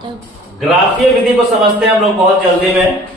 ग्राफीय विधि को समझते हैं हम लोग बहुत जल्दी में।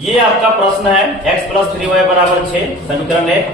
ये आपका प्रश्न है, x प्लस 3y बराबर 6 समीकरण 1,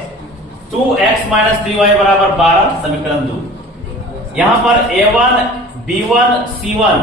2x माइनस 3y बराबर 12 समीकरण 2। यहाँ पर a1 b1 c1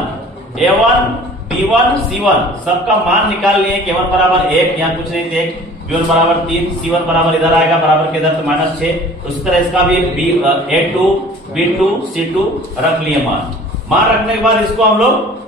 a1 b1 c1 सबका मान निकाल लिए। a1 बराबर 1, यहाँ कुछ नहीं थे, b1 बराबर 3, c1 बराबर इधर आएगा, बराबर के इधर तो माइनस 6। उसी तरह इसका भी a2 b2 c2 रख लिए मान रखने के बाद इसको हम लोग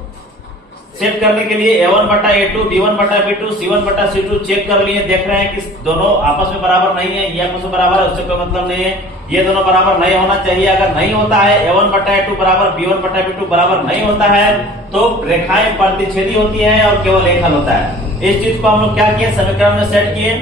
सेट करने के लिए a1 बटा a2 b1 बटा b2 c1 बटा c2 चेक कर लिए। देख रहे हैं कि दोनों आपस में बराबर नहीं है, ये आपस में बराबर है, उससे कोई मतलब नहीं है, ये दोनों बराबर नहीं होना चाहिए। अगर नहीं होता है a1 बटा a2 बराबर b1 बटा b2 बराबर नहीं होता है तो रेखाएं प्रतिच्छेदी होती है और केवल एक हल होता है। इस चीज को हम लोग क्या किए, समीकरण में सेट किए।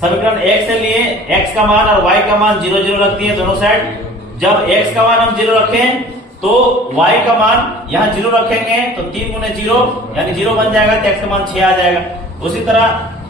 समीकरण 1 से लिए x का मान और y का मान 0 0 रख दिए दोनों साइड। जब x का मान हम 0 रखें तो y का मान यहाँ 0 रखेंगे तो 3 गुने 0 यानी 0 बन जाएगा, तो x का मान 6 आ जाएगा। उसी तरह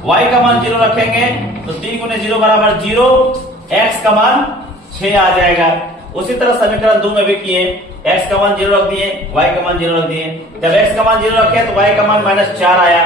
y का मान 0 रखेंगे तो 3 गुने 0 बराबर 0, x का मान 6 आ जाएगा। उसी तरह समीकरण 2 में भी किए, x का मान 0 रख दिए, y का मान 0 रख दिए। जब x का मान 0 रखे तो y का मान -4 आया,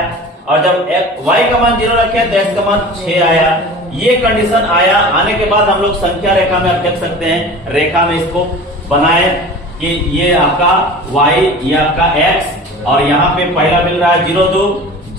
और जब y का मान 0 रखे तो x का मान 6 आया। ये कंडीशन आया, आने के बाद हम लोग संख्या रेखा में आप देख सकते हैं, रेखा में इसको बनाए कि ये आपका y, ये आपका x, और यहाँ पे पहला मिल रहा है 0 2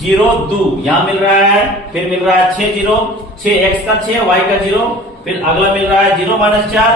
0 2, यहाँ मिल रहा है, फिर मिल रहा है 6 0 6, x का 6 y का 0, फिर अगला मिल रहा है 0 -4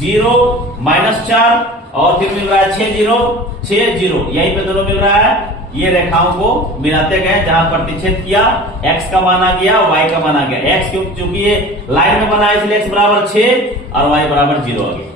0 -4, और फिर मिल रहा है 6 0 6 0, यहीं पे दोनों मिल रहा है। ये रेखाओं को मिलाते गए, जहां प्रतिच्छेद किया x का मान आ गया, y का मान आ गया। x क्योंकि ये लाइन में बना है इसलिए x बराबर 6 और y बराबर 0 आ गया।